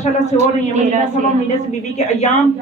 ماشاءاللہ سے ہو رہی ہیں، مہینہ سوا مہینے سے بیوی کے ایام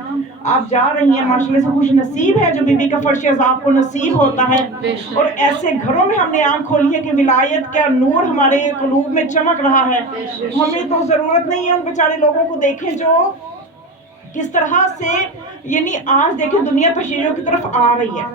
آپ جا رہی ہیں، ماشاءاللہ سے خوش نصیب ہے جو بیوی کا فرش عذاب کو نصیب ہوتا ہے. اور ایسے گھروں میں ہم نے آنکھ کھولی ہے کہ ولایت کا نور ہمارے قلوب میں چمک رہا ہے. ہمیں تو ضرورت نہیں ہے ان بیچارے لوگوں کو دیکھیں جو کس طرح سے، یعنی آج دیکھیں دنیا تشہیروں کی طرف آ رہی ہے،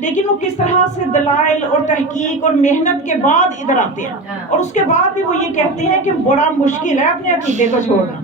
لیکن وہ کس طرح سے دلائل اور تحقیق اور محنت کے بعد ادھر آتے ہیں، اور اس کے بعد بھی وہ یہ کہتے ہیں کہ بڑا مشکل ہے اپنے عقیدے کو چھوڑنا.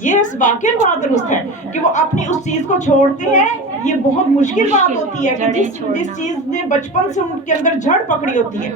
یہ اس واقعی بات درست ہے کہ وہ اپنی اس چیز کو چھوڑتے ہیں. یہ بہت مشکل بات ہوتی ہے کہ جس چیز نے بچپن سے ان کے اندر جڑ پکڑی ہوتی ہے،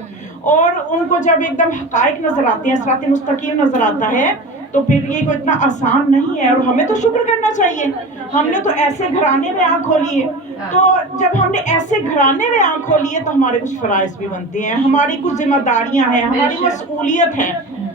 اور ان کو جب ایک دم حقائق نظر آتے ہیں، صراط مستقیم نظر آتا ہے، تو پھر یہ کوئی اتنا آسان نہیں ہے. اور ہمیں تو شکر کرنا چاہیے، ہم نے تو ایسے گھرانے میں آنکھ کھولی ہے. تو جب ہم نے ایسے گھرانے میں آنکھ کھولی ہے تو ہمارے کچھ فرائض بھی بنتے ہیں، ہماری کچھ ذمہ داریاں ہیں، ہماری مسئولیت ہے.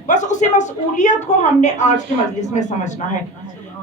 بس اسی مسئولیت کو ہم نے آج کے مجلس میں سمجھنا ہے،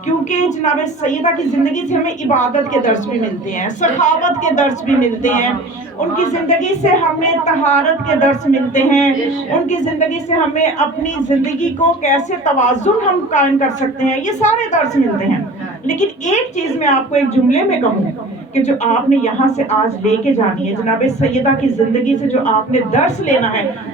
کیونکہ جناب سیدہ کی زندگی سے ہمیں عبادت کے درس بھی ملتے ہیں، سخاوت کے درس بھی ملتے ہیں، ان کی زندگی سے ہمیں طہارت کے درس ملتے ہیں، ان کی زندگی سے ہمیں اپنی زندگی کو کیسے توازن ہم قائم کر سکتے ہیں، یہ سارے درس ملتے ہیں. لیکن ایک چیز میں آپ کو ایک جملے میں کہوں کہ جو آپ نے یہاں سے آج لے کے جانی ہے، جناب سیدہ کی زندگی سے جو آپ نے درس لینا ہے،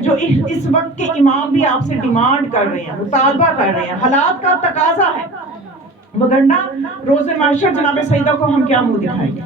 جو اس وقت کے امام بھی آپ سے ڈیمانڈ کر رہے ہیں، مطالبہ کر رہے ہیں، حالات کا تقاضا ہے، وگرنہ روز محشر جناب سیدہ کو ہم کیا منہ دکھائیں گے؟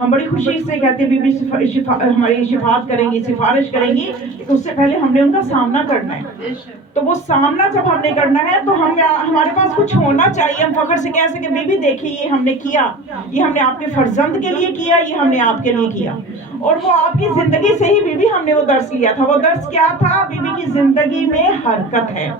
ہم بڑی خوشی سے کہتے ہیں بی بی ہماری شفاعت کریں گی، سفارش کریں گی، لیکن اس سے پہلے ہم نے ان کا سامنا کرنا ہے. تو وہ سامنا جب ہم نے کرنا ہے تو ہمارے پاس کچھ ہونا چاہیے، ہم فخر سے کہہ سکیں بی بی دیکھیے یہ ہم نے کیا، یہ ہم نے آپ کے فرزند کے لیے کیا، یہ ہم نے آپ کے لیے کیا. اور وہ آپ کی زندگی سے ہی بی بی ہم نے وہ درس لیا تھا. وہ درس کیا تھا؟ بی بی کی زندگی میں حرکت ہے.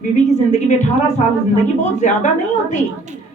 بی بی کی زندگی میں 18 سال زندگی بہت زیادہ نہیں ہوتی.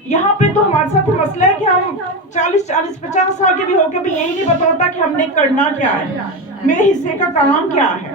یہاں پہ تو ہمارے ساتھ مسئلہ ہے کہ ہم 40-50 سال کے بھی ہو کے بھی یہی نہیں پتا ہوتا کہ ہم نے کرنا کیا ہے، میرے حصے کا کام کیا ہے.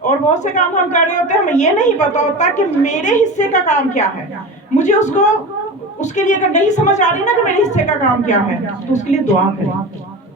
اور بہت سے کام ہم کر رہے ہوتے ہیں، ہمیں یہ نہیں پتا ہوتا کہ میرے حصے کا کام کیا ہے. مجھے اس کے لیے اگر نہیں سمجھ آ رہی نا کہ میرے حصے کا کام کیا ہے، تو اس کے لیے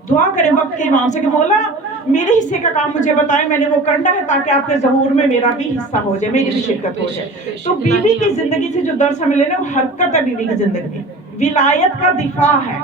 دعا کریں وقت کے امام سے کہ مولا میرے حصے کا کام مجھے بتائیں، میں نے وہ کرنا ہے تاکہ آپ کے ظہور میں میرا بھی حصہ ہو جائے، میری بھی شرکت ہو جائے. تو بی بی کی زندگی سے جو درس ہمیں لینا ہے وہ حرکت ہے. بی بی کی زندگی ولایت کا دفاع ہے.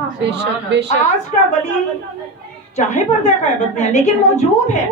آج کا ولی چاہے پردہ غیبت میں ہے لیکن موجود ہے.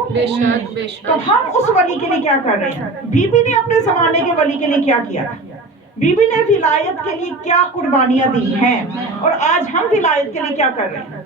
تو ہم اس ولی کے لیے کیا کر رہے ہیں؟ بی بی نے اپنے زمانے کے ولی کے لیے کیا کیا؟ بی بی نے ولایت کے لیے کیا قربانیاں دی ہیں، اور آج ہم ولایت کے لیے کیا کر رہے ہیں؟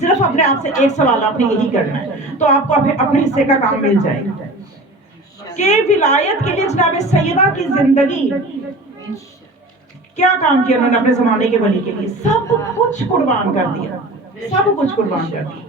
صرف اپنے آپ سے ایک سوال آپ نے یہی کرنا ہے، تو آپ کو اپنے حصے کا کام مل جائے گا کہ ولایت کے لیے جناب سیدہ کی زندگی کیا کام کیا انہوں نے اپنے زمانے کے ولی کے لیے؟ سب کچھ قربان کر دیا، سب کچھ قربان کر دیا.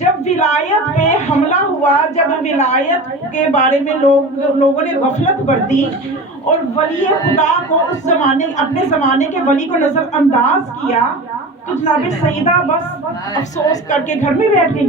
جب ولایت پہ حملہ ہوا، جب ولایت کے بارے میں لوگوں نے غفلت برتی اور ولی خدا کو اپنے زمانے کے ولی کو نظر انداز کیا، تو جناب سیدہ بس افسوس کر کے گھر میں بیٹھ گئی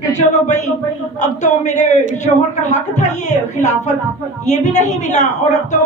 کہ چلو بھائی اب تو میرے شوہر کا حق تھا یہ خلافت، یہ بھی نہیں ملا، اور اب تو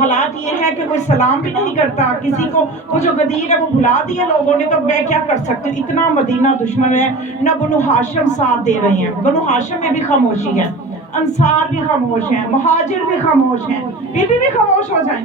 حالات یہ ہے کہ کوئی سلام بھی نہیں کرتا کسی کو، وہ جو غدیر ہے وہ بھلا دیا لوگوں نے، تو میں کیا کر سکتی ہوں؟ اتنا مدینہ دشمن ہے، نہ بنو ہاشم ساتھ دے رہے ہیں، بنو ہاشم میں بھی خاموشی ہے، انصار بھی خاموش ہیں، مہاجر بھی خاموش ہیں، بی بی بھی خاموش ہو جائیں.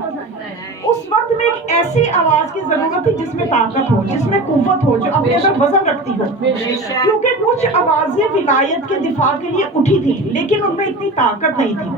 اس وقت میں ایک ایسی آواز کی ضرورت تھی جس میں طاقت ہو، جس میں قوت ہو، جو اپنے اندر وزن رکھتی ہو. کیونکہ کچھ آوازیں ولایت کے دفاع کے لیے اٹھی تھی لیکن ان میں اتنی طاقت نہیں تھی،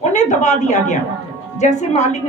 انہیں دبا دیا گیا. جیسے مالک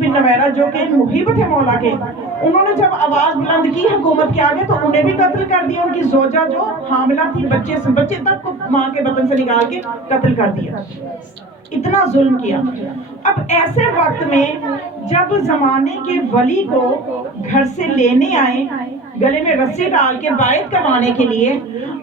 بن نویرہ جو کہ محب تھے مولا کے، انہوں نے جب آواز بلند کی حکومت کے آگے تو انہیں بھی قتل کر دیا. ان کی زوجہ جو حاملہ تھی، بچے تک کو ماں کے بطن سے نکال کے قتل کر دیا. اتنا ظلم کیا. اب ایسے وقت میں جب زمانے کے ولی کو گھر سے لینے آئے، گلے میں رسی ڈال کے بیعت کروانے کے لیے،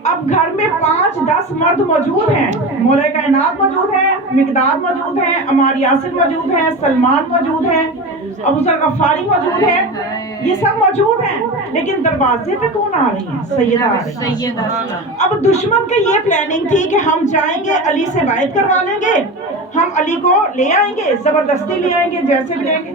اب گھر میں 5-10 مرد موجود ہیں، مولا کائنات موجود ہیں، مقداد موجود ہیں، عمار یاسر موجود ہیں، سلمان موجود ہیں، ابو ذر غفاری موجود ہیں، یہ سب موجود ہیں، لیکن دروازے پہ کون آ رہی ہیں؟ سیدہ آ رہی ہیں. اب دشمن کی یہ پلاننگ تھی کہ ہم جائیں گے علی سے بیعت کروا لیں گے، ہم علی کو لے آئیں گے، زبردستی لے آئیں گے، جیسے بھی لیں گے.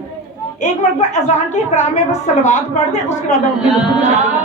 ایک مرتبہ اذان کے احترام میں بس صلوات پڑھ دیں، اس کے بعد ہم اپنی گفتگو جاری کریں.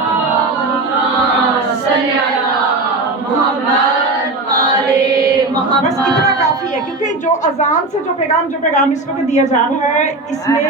صلی اللہ محمد بس اتنا کافی ہے، کیونکہ جو اذان سے جو پیغام اس وقت دیا جا رہا ہے اس میں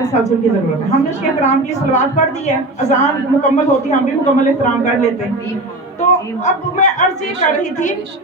تسلسل کی ضرورت ہے. ہم نے اس کے احترام کی صلوات پڑھ دی ہے، اذان مکمل ہوتی ہم بھی مکمل احترام کر لیتے ہیں. تو اب میں عرض یہ کر رہی تھی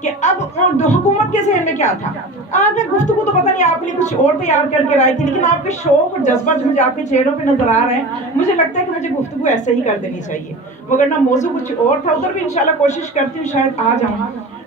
کہ اب حکومت کے ذہن میں کیا تھا. آج میں گفتگو تو پتہ نہیں آپ کے لیے کچھ اور تیار کر کے لائی تھی، لیکن آپ کے شوق اور جذبہ جو مجھے آپ کے چہروں پہ نظر آ رہے ہیں، مجھے لگتا ہے کہ مجھے گفتگو ایسے ہی کر دینی چاہیے، وگرنہ موضوع کچھ اور تھا. ادھر بھی انشاءاللہ کوشش کرتی ہوں شاید آ جاؤں.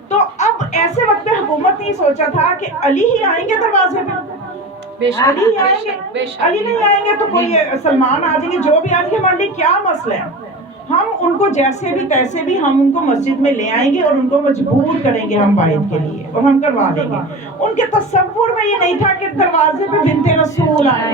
تو اب ایسے وقت میں حکومت نے یہ سوچا تھا کہ علی ہی آئیں گے دروازے پہ، علی ہی آئیں گے، علی نہیں آئیں گے تو کوئی سلمان آ جائیں گے، جو بھی آئیں گے. ہمارے لیے کیا مسئلہ ہے، ہم ان کو جیسے بھی تیسے بھی ہم ان کو مسجد میں لے آئیں گے اور ان کو مجبور کریں گے ہم بائعت کے لیے اور ہم کروا دیں گے. ان کے تصور میں یہ نہیں تھا کہ دروازے پہ بنت رسول آئے.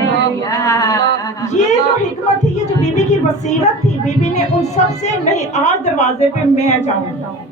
یہ جو حکمت تھی، یہ جو بی بی کی بصیرت تھی، بی بی نے ان سب سے نہیں، آج دروازے پہ میں جاؤں.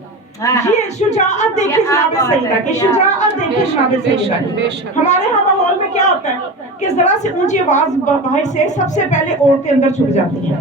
یہ شجاعت دیکھیں جناب سیدہ کی، شجاعت دیکھیں جناب سیدہ کی. ہمارے ہاں ماحول میں کیا ہوتا ہے کہ ذرا سے اونچی آواز بھائی سے سب سے پہلے عورتیں اندر چھپ جاتی ہیں،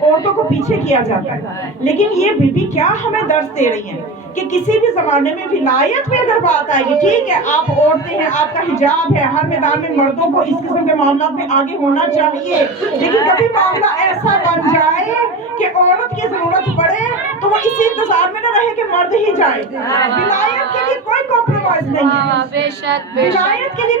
عورتوں کو پیچھے کیا جاتا ہے. لیکن یہ بی بی کیا ہمیں درس دے رہی ہیں کہ کسی بھی زمانے میں ولایت میں اگر بات آئے گی، ٹھیک ہے آپ عورتیں ہیں، آپ کا حجاب ہے، ہر میدان میں مردوں کو اس قسم کے معاملات میں آگے ہونا چاہیے، لیکن کبھی معاملہ ایسا بن جائے کہ عورت کی ضرورت پڑے تو وہ اسی انتظار میں نہ رہے کہ مرد ہی جائے. ولایت کے لیے کوئی کمپرومائز نہیں ہے، ولایت کے لیے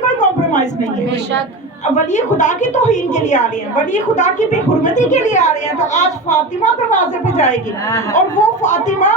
کوئی کمپرومائز نہیں ہے. ولی خدا کی توہین کے لیے آ رہے ہیں، ولی خدا کی بے حرمتی کے لیے آ رہے ہیں. تو آج فاطمہ دروازے پہ جائے گی، اور وہ فاطمہ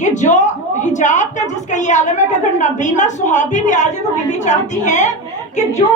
کہ جو حجاب کا جس کا یہ عالم ہے کہ اگر نبینا صحابی بھی آ جائے تو بی بی چاہتی ہیں کہ جو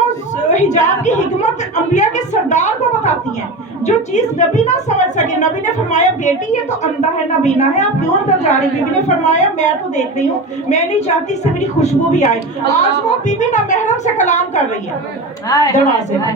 حجاب کی حکمت انبیاء کے سردار کو بتاتی ہیں، جو چیز نبی نہ سمجھ سکے. نبی نے فرمایا بیٹی یہ تو اندھا ہے نبینا ہے، آپ کیوں اندر جا رہی؟ بی بی نے فرمایا میں تو دیکھ رہی ہوں، میں نہیں چاہتی اس سے میری خوشبو بھی آئے. آج وہ بی بی نامحرم سے کلام کر رہی ہے دروازے میں،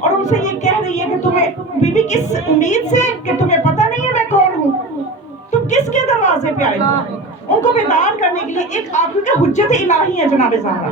اور ان سے یہ کہہ رہی ہے کہ تمہیں، بی بی کس امید سے کہ تمہیں پتہ نہیں ہے میں کون ہوں، تم کس کے دروازے پہ آئے ہو؟ ان کو بیدار کرنے کے لیے ایک آپ کا حجت الہی ہے جناب زہرا.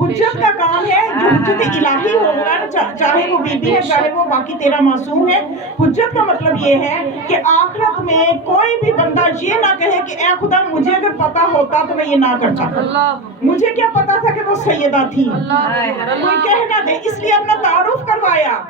حجت کا کام ہے، جو حجت الہی ہوگا چاہے وہ بی بی ہے چاہے وہ باقی 13 معصوم ہے. حجت کا مطلب یہ ہے کہ آخرت میں کوئی بھی بندہ یہ نہ کہے کہ اے خدا مجھے اگر پتا ہوتا تو میں یہ نہ کرتا، مجھے کیا پتا تھا کہ وہ سیدہ تھی. کوئی کہہ نہ دے، اس لیے اپنا تعارف کروایا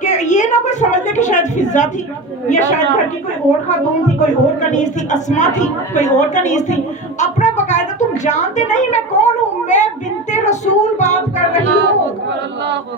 کہ یہ نہ کوئی سمجھ لے کہ شاید فضہ تھی، یا شاید گھر کی کوئی اور خاتون تھی، کوئی اور کنیز تھی، اسما تھی، کوئی اور کنیز تھی. اپنا باقاعدہ تم جانتے نہیں میں کون ہوں، میں بنت رسول بات کر رہی ہوں،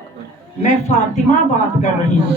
میں فاطمہ بات کر رہی ہوں.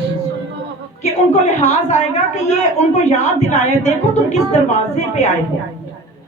کہ ان کو لحاظ آئے گا کہ یہ ان کو یاد دلایا دیکھو تم کس دروازے پہ آئے ہو،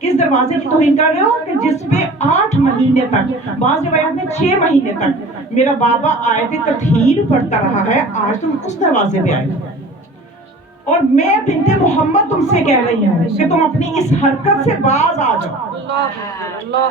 کس دروازے کی توہین کر رہے ہو کہ جس پہ 8 مہینے تک، بعض روایات میں 6 مہینے تک میرا بابا آیت تطہیر پڑھتا رہا ہے، آج تم اس دروازے پہ آئے ہو. اور میں بنت محمد تم سے کہہ رہی ہوں کہ تم اپنی اس حرکت سے باز آ جاؤ.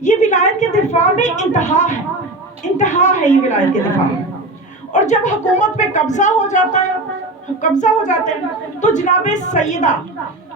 یہ ولایت کے دفاع میں انتہا ہے، انتہا ہے یہ ولایت کے دفاع میں. اور جب حکومت پہ قبضہ ہو جاتا ہے تو جناب سیدہ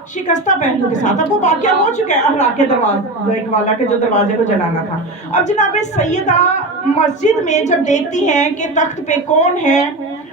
شکستہ پہلو کے ساتھ، اب وہ واقعہ ہو چکا ہے احراق کے دروازے والا کے جو دروازے کو جلانا تھا. اب جناب سیدہ مسجد میں جب دیکھتی ہیں کہ تخت پہ کون ہے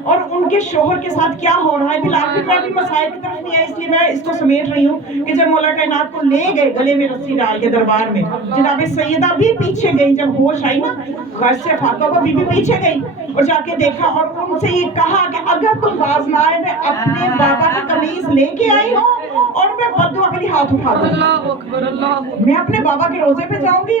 اور ان کے شوہر کے ساتھ کیا ہو رہا ہے، بالآخر میں ابھی مسائل کی طرف نہیں ہے اس لیے میں اس کو سمیٹ رہی ہوں کہ جب مولا کائنات کو لے گئے گلے میں رسی ڈال کے دربار میں، جناب سیدہ بھی پیچھے گئی. جب ہوش آئی نا ویسے فاطمہ بھی پیچھے گئی اور جا کے دیکھا اور ان سے یہ کہا کہ اگر تم باز نہ آئے میں اپنے بابا کی قمیض لے کے آئی ہوں اور میں بددعا کے لیے ہاتھ اٹھا دوں گی، میں اپنے بابا کے روزے پہ جاؤں گی،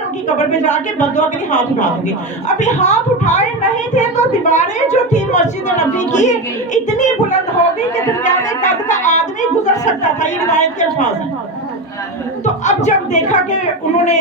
ان کی قبر پہ جا کے بددعا کے لیے ہاتھ اٹھا دوں گی. ابھی ہاتھ اٹھائے نہیں تھے تو دیواریں جو تھی مسجد نبی کی اتنی بلند ہو گئی کہ درمیانے قد کا آدمی گزر سکتا تھا. یہ روایت کے الفاظ ہیں. تو اب جب دیکھا کہ انہوں نے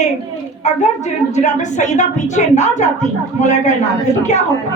اگر جناب سیدہ پیچھے نہ جاتی مولا کائنات کے تو کیا ہوتا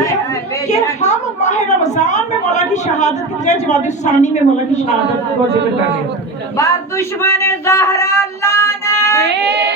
یہ کہ ہم ماہ رمضان میں مولا کی شہادت کے بجائے جمادی ثانی میں مولا کی شہادت کو ذکر کر رہے. بار دشمن زہرا لانا بے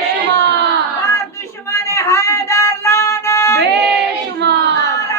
شمار، بار دشمن حیدر لانا بے شمار،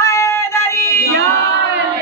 حیدری یا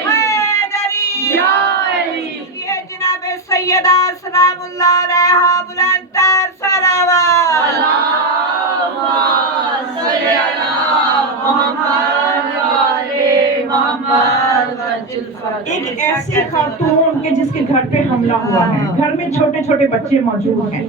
حیدری یا علی. یہ جناب سیدہ سلام اللہ علیہا بلند تر صلوات. اللہم صلی علی محمد و آل محمد وعجل فرجہ. ایک ایسی خاتون کہ جس کے گھر پہ حملہ ہوا ہے، گھر میں چھوٹے چھوٹے بچے موجود ہیں،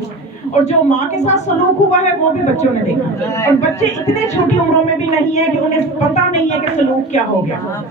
اور جو ماں کے ساتھ سلوک ہوا ہے وہ بھی بچوں نے دیکھا، اور بچے اتنے چھوٹی عمروں میں بھی نہیں ہے کہ انہیں پتہ نہیں ہے کہ سلوک کیا ہو گیا۔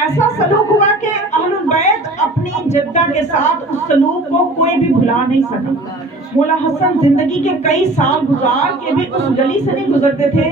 ایسا سلوک ہوا کہ اہل بیت اپنی جدہ کے ساتھ اس سلوک کو کوئی بھی بھلا نہیں سکا۔ مولا حسن زندگی کے کئی سال گزار کے بھی اس گلی سے نہیں گزرتے تھے،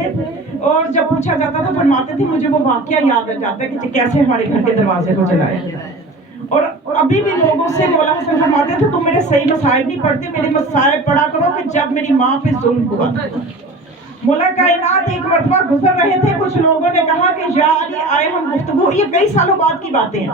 اور جب پوچھا جاتا تھا فرماتے تھے مجھے وہ واقعہ یاد آ جاتا ہے کہ کیسے ہمارے گھر کے دروازے کو جلایا گیا۔ اور ابھی بھی لوگوں سے مولا حسن فرماتے تھے تم میرے صحیح مصائب نہیں پڑھتے، میرے مصائب پڑھا کرو کہ جب میری ماں پہ ظلم ہوا۔ مولا کائنات ایک مرتبہ گزر رہے تھے، کچھ لوگوں نے کہا کہ یا علی آئے ہم گفتگو، یہ کئی سالوں بعد کی باتیں ہیں،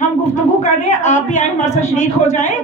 ہم گفتگو کر رہے ہیں، آپ بھی آئے ہمارے ساتھ شریک ہو جائیں۔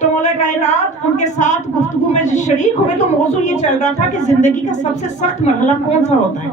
تو مولا کائنات ان کے ساتھ گفتگو میں شریک ہوئے تو موضوع یہ چل رہا تھا کہ زندگی کا سب سے سخت مرحلہ کون سا ہوتا ہے۔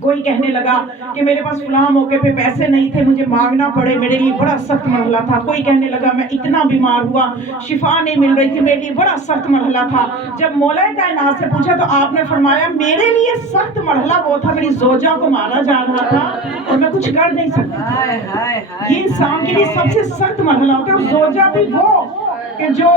کوئی کہنے لگا کہ میرے پاس فلاں موقع پہ پیسے نہیں تھے، مجھے مانگنا پڑے، میرے لیے بڑا سخت مرحلہ تھا۔ کوئی کہنے لگا میں اتنا بیمار ہوا، شفا نہیں مل رہی تھی، میرے لیے بڑا سخت مرحلہ تھا۔ جب مولا کائنات سے پوچھا تو آپ نے فرمایا میرے لیے سخت مرحلہ وہ تھا، میری زوجہ کو مارا جا رہا تھا اور میں کچھ کر نہیں سکتی۔ یہ انسان کے لیے سب سے سخت مرحلہ ہوتا ہے، اور زوجہ بھی وہ کہ جو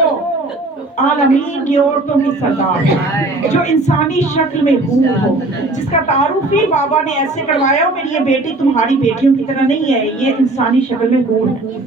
عالمین کی عورتوں کی سردار ہے، جو انسانی شکل میں حور ہو، جس کا تعارف ہی بابا نے ایسے کروایا ہو میری یہ بیٹی تمہاری بیٹیوں کی طرح نہیں ہے، یہ انسانی شکل میں حور ہے،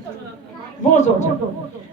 وہ زوجہ۔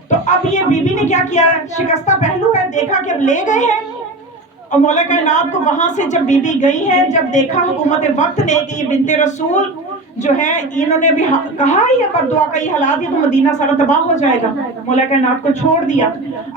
تو اب یہ بی بی نے کیا کیا، شکستہ پہلو ہے، دیکھا کہ اب لے گئے ہیں، اور مولا کائنات کو وہاں سے جب بی بی گئی ہے، جب دیکھا حکومت وقت نے کہ یہ بنت رسول جو ہے انہوں نے بھی کہا ہی ہے دعا کا یہ حالات، یہ تو مدینہ سارا تباہ ہو جائے گا، مولا کائنات کو چھوڑ دیا۔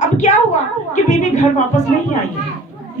اب کیا ہوا کہ بی بی گھر واپس نہیں آئی۔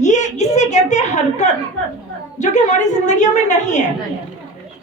یہ اسے کہتے ہیں حرکت، جو کہ ہماری زندگیوں میں نہیں ہے۔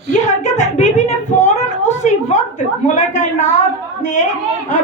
یہ حرکت بی بی نے فوراً اسی وقت مولا کائنات نے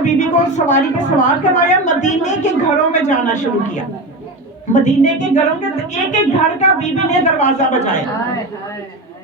بی بی کو سواری پہ سوار کروایا، مدینے کے گھروں میں جانا شروع کیا۔ مدینے کے گھروں کے ایک ایک گھر کا بی بی نے دروازہ بجایا،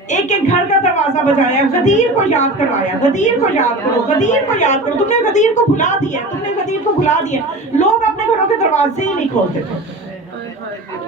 ایک ایک گھر کا دروازہ بجایا، غدیر کو یاد کروایا، غدیر کو یاد کرو، غدیر کو یاد کرو، تم نے غدیر کو بھلا دیا، تم نے غدیر کو بھلا دیا۔ لوگ اپنے گھروں کے دروازے ہی نہیں کھولتے تھے۔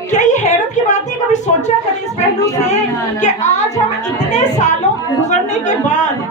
کیا یہ حیرت کی بات نہیں، کبھی سوچا کبھی اس پہلو سے کہ آج ہم اتنے سالوں گزرنے کے بعد،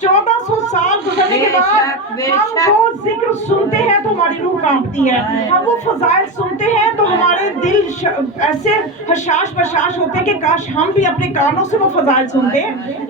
1400 سال گزرنے کے بعد ہم وہ ذکر سنتے ہیں تو ہماری روح کانپتی ہے، ہم وہ فضائل سنتے ہیں تو ہمارے دل ایسے حشاش بشاش ہوتے ہیں کہ کاش ہم بھی اپنے کانوں سے وہ فضائل سنتے۔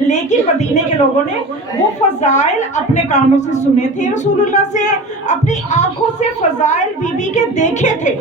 لیکن مدینے کے لوگوں نے وہ فضائل اپنے کانوں سے سنے تھے، رسول اللہ سے اپنی آنکھوں سے فضائل بی بی کے دیکھے تھے۔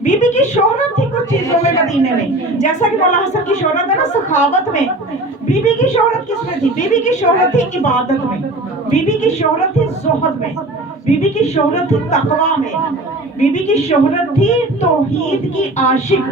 بی بی کی شہرت تھی کچھ چیزوں میں مدینے میں، جیسا کہ مولا حسن کی شہرت ہے نا سخاوت میں، بی بی کی شہرت کس میں تھی؟ بی بی کی شہرت تھی عبادت میں، بی بی کی شہرت تھی زہد میں، بی بی کی شہرت تھی تقویٰ میں، بی بی کی شہرت تھی توحید کی عاشق۔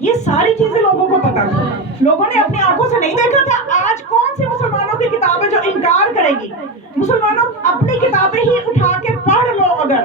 یہ ساری چیزیں لوگوں کو پتا تھی، لوگوں نے اپنی آنکھوں سے نہیں دیکھا تھا۔ آج کون سی مسلمانوں کی کتابیں جو انکار کرے گی؟ مسلمانوں اپنی کتابیں ہی اٹھا کے پڑھ لو اگر،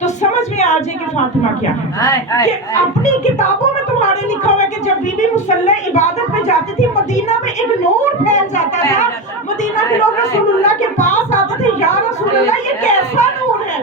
تو سمجھ میں آ جائے کہ فاطمہ کیا ہے، کہ اپنی کتابوں میں تمہارے لکھا ہوا ہے کہ جب بی بی مصلی عبادت میں جاتی تھی مدینہ میں ایک نور پھیل جاتا تھا، مدینہ کے لوگ رسول اللہ کے پاس آتے تھے، یا رسول اللہ یہ کیسا نور ہے؟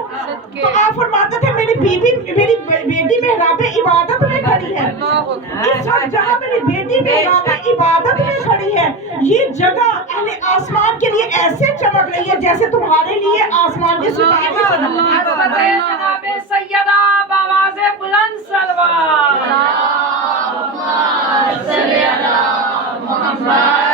تو آپ فرماتے تھے میری بیوی میری بیٹی محراب عبادت میں کھڑی ہے، اس وقت جہاں میری بیٹی محراب عبادت میں کھڑی ہے یہ جگہ اہل آسمان کے لیے ایسے چمک رہی ہے جیسے تمہارے لیے آسمان کے ستارے۔ سیدہ بآواز بلند صلوات،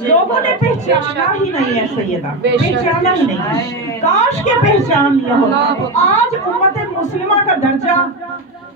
لوگوں نے پہچانا ہی نہیں ہے سیدہ، پہچانا ہی نہیں، کاش کے پہچان لیا ہوتا، آج امت مسلمہ کا درجہ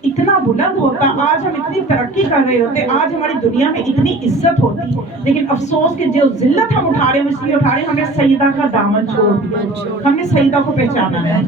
اتنا بلند ہوتا، آج ہم اتنی ترقی کر رہے ہوتے، آج ہماری دنیا میں اتنی عزت ہوتی، لیکن افسوس کہ جو ذلت ہم اٹھا رہے ہیں اس لیے اٹھا رہے ہیں ہم نے سیدہ کا دامن چھوڑ دیا، ہم نے سیدہ کو پہچانا ہے۔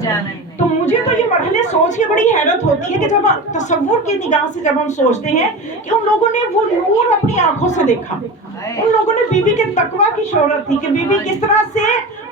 تو مجھے تو یہ مرحلے سوچ کے بڑی حیرت ہوتی ہے کہ جب تصور کی نگاہ سے جب ہم سوچتے ہیں کہ ان لوگوں نے وہ نور اپنی آنکھوں سے دیکھا، ان لوگوں نے بی بی کے تقویٰ کی شہرت تھی کہ بی بی کس طرح سے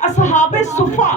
اصحاب صفہ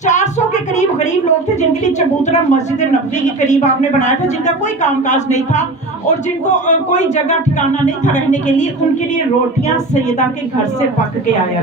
400 کے قریب غریب لوگ تھے جن کے لیے چبوترا مسجد نبوی کے قریب آپ نے بنایا تھا، جن کا کوئی کام کاج نہیں تھا اور جن کو کوئی جگہ ٹھکانا نہیں تھا رہنے کے لیے، ان کے لیے روٹیاں سیدہ کے گھر سے پک کے آیا۔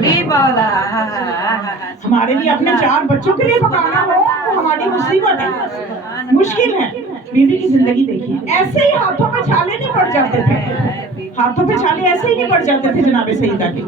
ہمارے لیے اپنے 4 بچوں کے لیے پکانا ہو تو ہماری مصیبت ہے، مشکل ہے۔ بی بی کی زندگی دیکھیے، ایسے ہی ہاتھوں میں چھالے نہیں پڑ جاتے تھے، ہاتھوں پہ چھالے ایسے ہی نہیں پڑ جاتے تھے جناب سیدہ کے.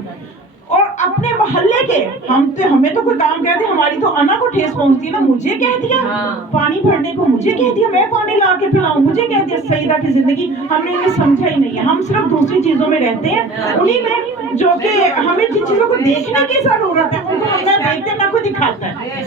اور اپنے محلے کے ہمیں تو کوئی کام کہتے ہماری تو انا کو ٹھیس پہنچتی ہے نا, مجھے کہہ دیا پانی بھرنے کو, مجھے کہہ دیا میں پانی لا کے پلاؤں, مجھے کہہ دیا. سیدہ کی زندگی ہم نے انہیں سمجھا ہی نہیں ہے. ہم صرف دوسری چیزوں میں رہتے ہیں, انہی میں جو کہ ہمیں جن چیزوں کو دیکھنے کی ضرورت ہے ان کو ہم نہ دیکھتے نہ کوئی دکھاتا ہے.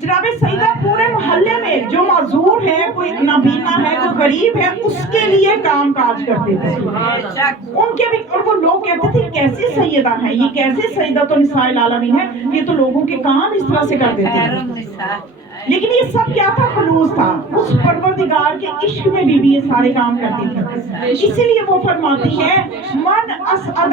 جناب سیدہ پورے محلے میں جو معذور ہے, کوئی نابینا ہے, کوئی غریب ہے, اس کے لیے کام کاج کرتے تھے. ان کے بھی, اور وہ لوگ کہتے تھے کیسی سیدہ ہیں یہ, کیسے سیدہ تو نساء العالمین ہے, یہ تو لوگوں کے کام اس طرح سے کر دیتے ہیں. لیکن یہ سب کیا تھا؟ خلوص تھا. اس پروردگار کے عشق میں بی بی یہ سارے کام کرتی تھی. اسی لیے وہ فرماتی ہے من اسعد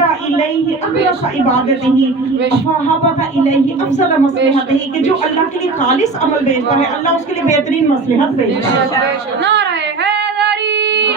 الیہ اخلص عبادتہ فہبط الیہ افضل مصلحتہ, کہ جو اللہ کے لیے خالص عمل بھیجتا ہے اللہ اس کے لیے بہترین مصلحت بھیجتا ہے. نعرہ حیدری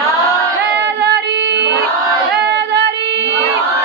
حیدری حیدری,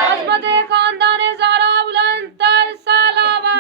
عظمت خاندان زہرا بلند تر صلوات.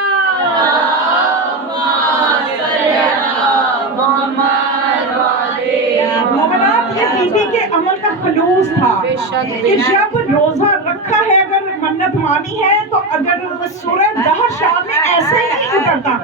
مومنات, یہ بی بی کے عمل کا خلوص تھا کہ جب روزہ رکھا ہے, اگر منت مانی ہے تو اگر سورہ دہر شام میں ایسے نہیں اترتا.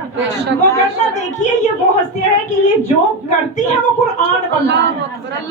وہ کرنا دیکھیے, یہ وہ ہستیاں ہیں کہ یہ جو کرتی ہے وہ قرآن بنتا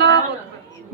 ہے.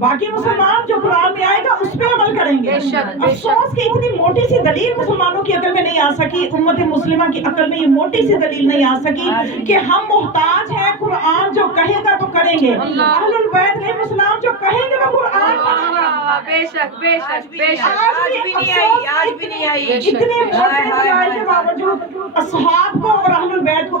باقی مسلمان جو قرآن میں آئے گا اس پہ عمل کریں گے. افسوس کہ اتنی موٹی سی دلیل مسلمانوں کی عقل میں نہیں آ سکی, امت مسلمہ کی عقل میں یہ موٹی سی دلیل نہیں آ سکی کہ ہم محتاج ہیں, قرآن جو کہے گا تو کریں گے. اہل البیت علیہ السلام جو کہیں گے وہ قرآن پڑھیں گے. بے شک بے شک بے شک. آج بھی نہیں آئی, آج بھی نہیں آئی. اتنے موٹے دلائل کے باوجود اصحاب کو اور اہل البیت کو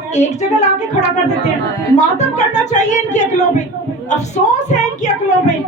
ایک جگہ لا کے کھڑا کر دیتے ہیں. ماتم کرنا چاہیے ان کی عقلوں پہ, افسوس ہے ان کی عقلوں پہ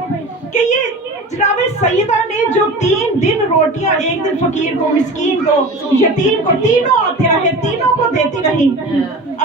کہ یہ جناب سیدہ نے جو 3 دن روٹیاں, ایک دن فقیر کو, مسکین کو, یتیم کو, تینوں آتے رہے, تینوں کو دیتی رہی,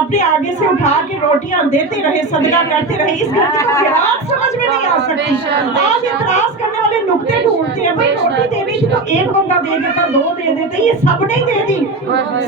اپنے آگے سے اٹھا کے روٹیاں دیتے رہے, صدقہ کرتے رہے. اس گھر کی خیرات سمجھ میں نہیں آ سکتی. آج اعتراض کرنے والے نکتے ڈھونڈتے ہیں, بھائی روٹی دینی تھی تو ایک بندہ دے دیتا, 2 دے دیتے, یہ سب نہیں دے دی,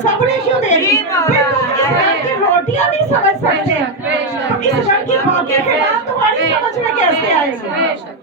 سب نے کیوں دے دی؟ پھر تم اس گھر کی روٹیاں نہیں سمجھ سکتے, تو اس گھر کی باقی خیرات تمہاری سمجھ میں کیسے آئے گی؟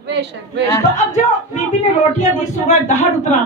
تو اب جو بی بی نے روٹیاں دی, سورہ دہر اترا,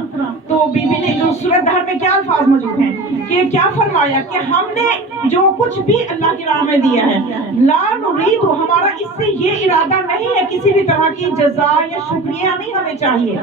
تو بی بی نے جو سورہ دہر میں کیا الفاظ موجود ہیں کہ کیا فرمایا کہ ہم نے جو کچھ بھی اللہ کی راہ میں دیا ہے, لا نرید, ہمارا اس سے یہ ارادہ نہیں ہے کسی بھی طرح کی جزا یا شکریہ نہیں ہمیں چاہیے.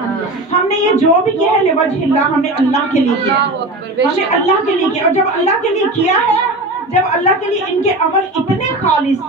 ہم نے یہ جو بھی کیا ہے لوجہ اللہ, ہم نے اللہ کے لیے کیا, ہم نے اللہ کے لیے کیا. اور جب اللہ کے لیے کیا ہے, جب اللہ کے لیے ان کے عمل اتنے خالص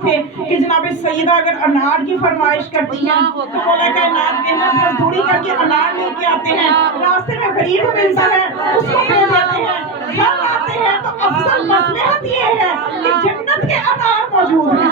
تھے کہ جناب سیدہ اگر انار کی فرمائش کرتی ہیں تو مولا کائنات محنت مزدوری کر کے انار لے کے آتے ہیں, راستے میں غریب ملتا ہے اس کو دے دیتے ہیں, گھر آتے ہیں تو افضل مصلحت یہ ہے کہ جنت کے انار موجود ہیں,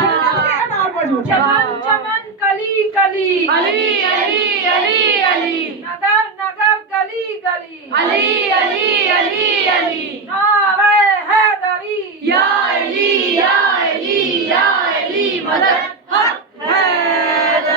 جنت کے انار موجود ہیں. چمن چمن کلی کلی, علی علی علی علی, نگر نگر گلی گلی, علی علی علی علی, نعرہ حیدری یا علی یا علی یا علی مدد حق حیدر.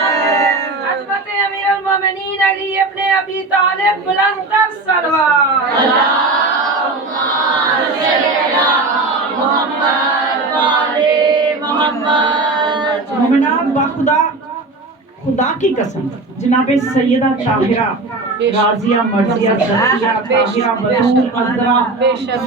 عظمت امیر المومنین علی ابن ابی طالب بلند تر صلوات. اللہم صلی علی محمد و آل محمد. مومنات با خدا کی قسم, جناب سیدہ طاہرہ, راضیہ, مرضیہ, زکیہ, طاہرہ, بتول, عذرا,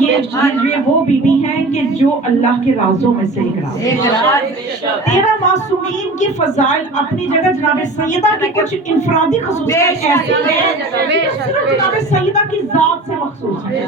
یہ وہ بی بی ہیں کہ جو اللہ کے رازوں میں سے ایک راز. 13 معصومین کی فضائل اپنی جگہ, جناب سیدہ کی کچھ انفرادی خصوصیات ایسی ہیں صرف جناب سیدہ کی ذات سے مخصوص ہیں,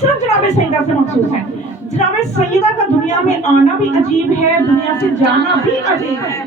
صرف جناب سیدہ سے مخصوص ہیں. جناب سیدہ کا دنیا میں آنا بھی عجیب ہے, دنیا سے جانا بھی عجیب ہے.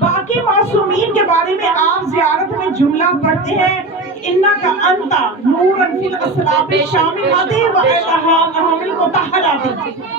باقی معصومین کے بارے میں آپ زیارت میں جملہ پڑھتے ہیں, انکا انتا نورا فی الاسلاب شاملات و الہام المطہرات,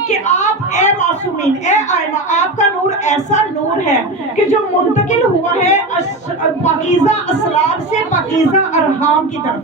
کہ آپ اے معصومین, اے آئمہ, آپ کا نور ایسا نور ہے کہ جو منتقل ہوا ہے پاکیزہ اسلاب سے پاکیزہ ارحام کی طرف,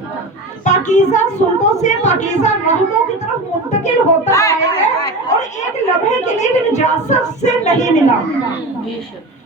پاکیزہ سلبوں سے پاکیزہ رحموں کی طرف منتقل ہوتا ہے, اور ایک لمحے کے لیے نجاست سے نہیں ملا.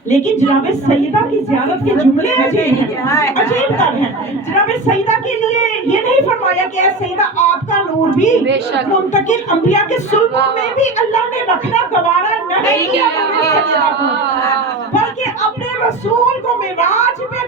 لیکن جناب سیدہ کی زیارت کے جملے عجیب تر ہیں. جناب سیدہ کے لیے یہ نہیں فرمایا کہ اے سیدہ آپ کا نور بھی منتقل انبیاء کے سلبوں میں بھی اللہ نے رکھنا گوارا نہیں کیا, بلکہ اپنے رسول کو معراج میں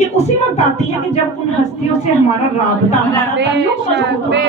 یہ اسی وقت آتی ہے کہ جب ان ہستیوں سے ہمارا رابطہ، ہمارا تعلق مضبوط ہوتا ہے،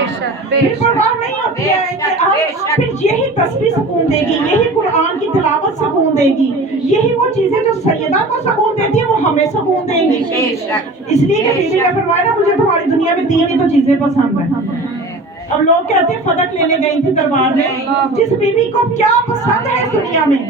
پھر پرواہ نہیں ہوتی ہے کہ پھر یہی تصویر سکون دے گی، یہی قرآن کی تلاوت سکون دے گی، یہی وہ چیزیں جو سیدہ کو سکون دیتی ہیں وہ ہمیں سکون دیں گی۔ اس لیے کہ بیوی نے فرمایا نا مجھے تمہاری دنیا میں تین ہی تو چیزیں پسند ہیں۔ اب لوگ کہتے ہیں فدق لینے گئی تھی دربار میں، جس بیوی کو کیا پسند ہے اس دنیا میں؟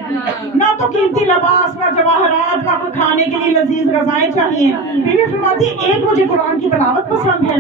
نہ تو قیمتی لباس، نہ جواہرات، نہ کوئی کھانے کے لیے لذیذ غذائیں چاہیے۔ بیوی فرماتی ایک مجھے قرآن کی تلاوت پسند ہے،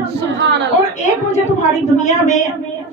اور ایک مجھے تمہاری دنیا میں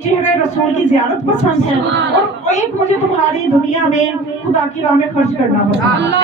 چہرے رسول کی زیارت پسند ہے، اور ایک مجھے تمہاری دنیا میں خدا کی راہ میں خرچ کرنا پسند ہے۔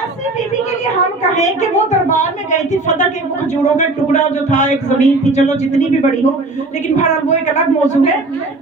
ایسی بیوی کے لیے ہم کہیں کہ وہ دربار میں گئی تھی، فدق ایک کھجوروں کا ٹکڑا جو تھا، ایک زمین تھی، چلو جتنی بھی بڑی ہو، لیکن بہرحال وہ ایک الگ موضوع ہے۔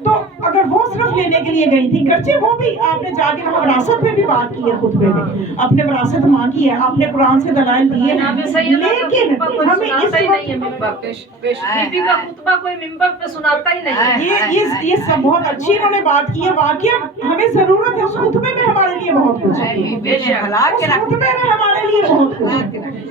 تو اگر وہ صرف لینے کے لیے گئی تھی، گرچہ وہ بھی آپ نے جا کے وہاں وراثت پہ بھی بات کی ہے، خطبے میں آپ نے وراثت مانگی ہے، آپ نے قرآن سے دلائل دیے ہیں، لیکن ہمیں اس بیوی کا خطبہ کوئی ممبر پہ سناتا ہی نہیں۔ یہ سب بہت اچھی انہوں نے بات کی ہے، واقعی ہمیں ضرورت ہے اس خطبے میں، ہمارے لیے بہت کچھ ہے، اس خطبے میں ہمارے لیے بہت کچھ ہے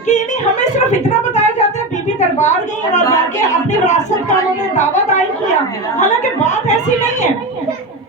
کہ نہیں ہمیں صرف اتنا بتایا جاتا ہے بی بی دربار گئی اور جا کے اپنی وراثت کا انہوں نے دعویٰ دائر کیا، حالانکہ بات ایسی نہیں ہے۔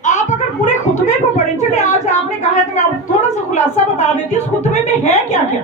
آپ اگر پورے خطبے کو پڑھیں، چلے آج آپ نے کہا ہے تو میں آپ تھوڑا سا خلاصہ بتا دیتی ہوں اس خطبے میں ہے کیا کیا۔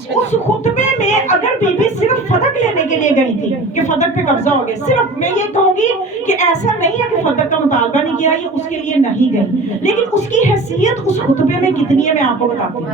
اس خطبے میں اگر بی بی صرف فدق لینے کے لیے گئی تھی کہ فدق پہ قبضہ ہو گیا، صرف میں یہ کہوں گی کہ ایسا نہیں ہے کہ فدق کا مطالبہ نہیں کیا، یہ اس کے لیے نہیں گئی، لیکن اس کی حیثیت اس خطبے میں کتنی ہے میں آپ کو بتاتی ہوں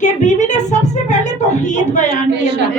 کہ بیوی نے سب سے پہلے توحید بیان کی، اللہ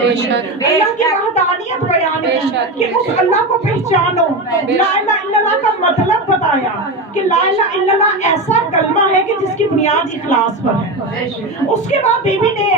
کی وحدانیت بیان کی کہ اس اللہ کو پہچانو، لا الہ الا اللہ کا مطلب بتایا کہ لا الہ الا اللہ ایسا کلمہ ہے کہ جس کی بنیاد اخلاص پر ہے۔ اس کے بعد بیوی نے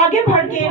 آگے بڑھ کے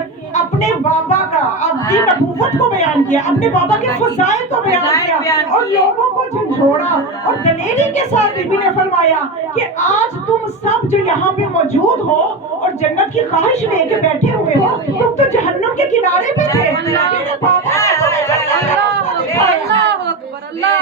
اپنے بابا کا، اپنی نبوت کو بیان کیا، اپنے بابا کے فضائل کو بیان کیا، اور لوگوں کو جھنجھوڑا، اور دلیری کے ساتھ بیوی نے فرمایا کہ آج تم سب جو یہاں پہ موجود ہو اور جنت کی خواہش لے کے بیٹھے ہوئے ہو، تم تو جہنم کے کنارے پہ تھے، میرے بابا نے تمہیں جنت میں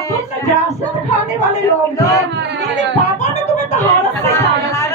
تم نجاست کھانے والے لوگ تھے، میرے بابا نے تمہیں طہارت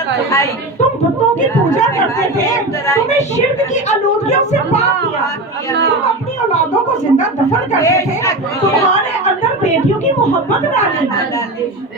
سکھائی، تم بتوں کی پوجا کرتے تھے، تمہیں شرک کی آلودگیوں سے پاک کیا، تم اپنی اولادوں کو زندہ دفن کرتے تھے، تمہارے اندر بیٹیوں کی محبت ڈالی،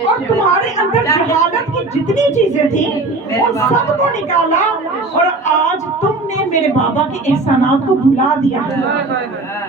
اور تمہارے اندر جہالت کی جتنی چیزیں تھیں ان سب کو نکالا، اور آج تم نے میرے بابا کے احسانات کو بھلا دیا۔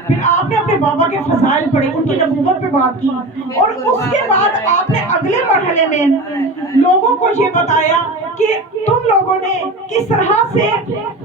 پھر آپ نے اپنے بابا کے فضائل پڑھے، ان کی نبوت پہ بات کی، اور اس کے بعد آپ نے اگلے مرحلے میں لوگوں کو یہ بتایا کہ تم لوگوں نے کس طرح سے،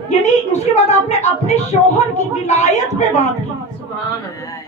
یعنی اس کے بعد آپ نے اپنے شوہر کی ولایت پہ بات کی،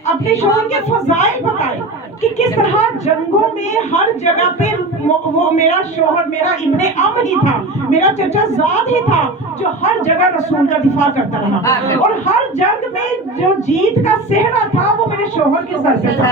اپنے شوہر کے فضائل بتائے کہ کس طرح جنگوں میں ہر جگہ پہ وہ میرا شوہر میرا ابن عم ہی تھا، میرا چچا زاد ہی تھا جو ہر جگہ رسول کا دفاع کرتا رہا، اور ہر جنگ میں جو جیت کا صحرا تھا وہ میرے شوہر کے سر پہ تھا،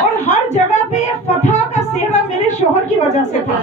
اور ہر جگہ پہ فتح کا صحرا میرے شوہر کی وجہ سے تھا،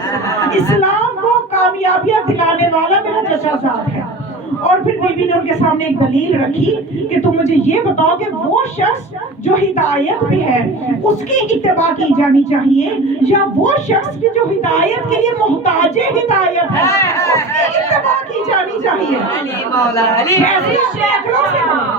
اسلام کو کامیابیاں دلانے والا میرا چچا زاد ہے۔ اور پھر بیوی نے ان کے سامنے ایک دلیل رکھی کہ تم مجھے یہ بتاؤ کہ وہ شخص جو ہدایت پہ ہے اس کی اتباع کی جانی چاہیے، یا وہ شخص جو ہدایت کے لیے محتاج ہدایت ہے اس کی اتباع کی جانی چاہیے۔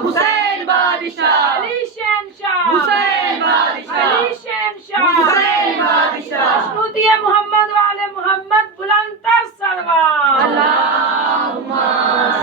حسین بادشاہ، علی شہنشاہ، حسین بادشاہ، علی شہنشاہ، حسین بادشاہ، مشروطی محمد والے محمد بلند تر سلوات، اللہم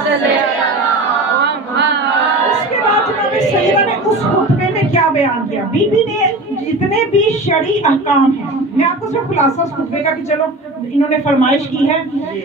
صلی علی محمد۔ اس کے بعد جناب سیدہ نے اس خطبے میں کیا بیان کیا؟ بی بی نے جتنے بھی شرعی احکام ہیں، میں آپ کو صرف خلاصہ اس خطبے کا کہ چلو انہوں نے فرمائش کی ہے،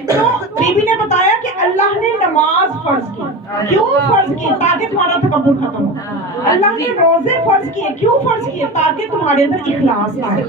تو بی بی نے بتایا کہ اللہ نے نماز فرض کی، کیوں فرض کی؟ تاکہ تمہارا تکبر ختم ہو۔ اللہ نے روزے فرض کیے، کیوں فرض کیے؟ تاکہ تمہارے اندر اخلاص آئے۔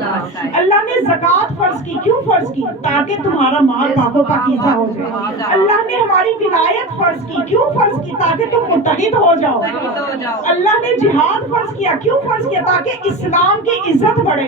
اللہ نے زکوٰۃ فرض کی، کیوں فرض کی؟ تاکہ تمہارا مال پاک و پاکیزہ ہو جائے۔ اللہ نے ہماری ولایت فرض کی، کیوں فرض کی؟ تاکہ تم متحد ہو جاؤ۔ اللہ نے جہاد فرض کیا، کیوں فرض کیا؟ تاکہ اسلام کی عزت بڑھے۔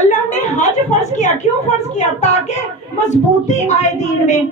اللہ نے حج فرض کیا، کیوں فرض کیا؟ تاکہ مضبوطی آئے دین میں۔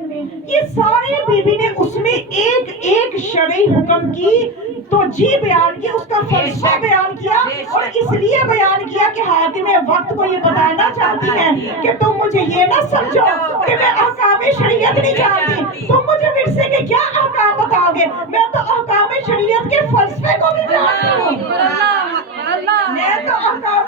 یہ سارے بی بی نے اس میں ایک ایک شرعی حکم کی توجیہ بیان کی، اس کا فلسفہ بیان کیا، اور اس لیے بیان کیا کہ حاکم وقت کو یہ بتانا چاہتی ہے کہ تم مجھے یہ نہ سمجھو کہ میں احکام شریعت نہیں جانتی، تم مجھے ورثے کے کیا احکام بتاؤ گے، میں تو احکام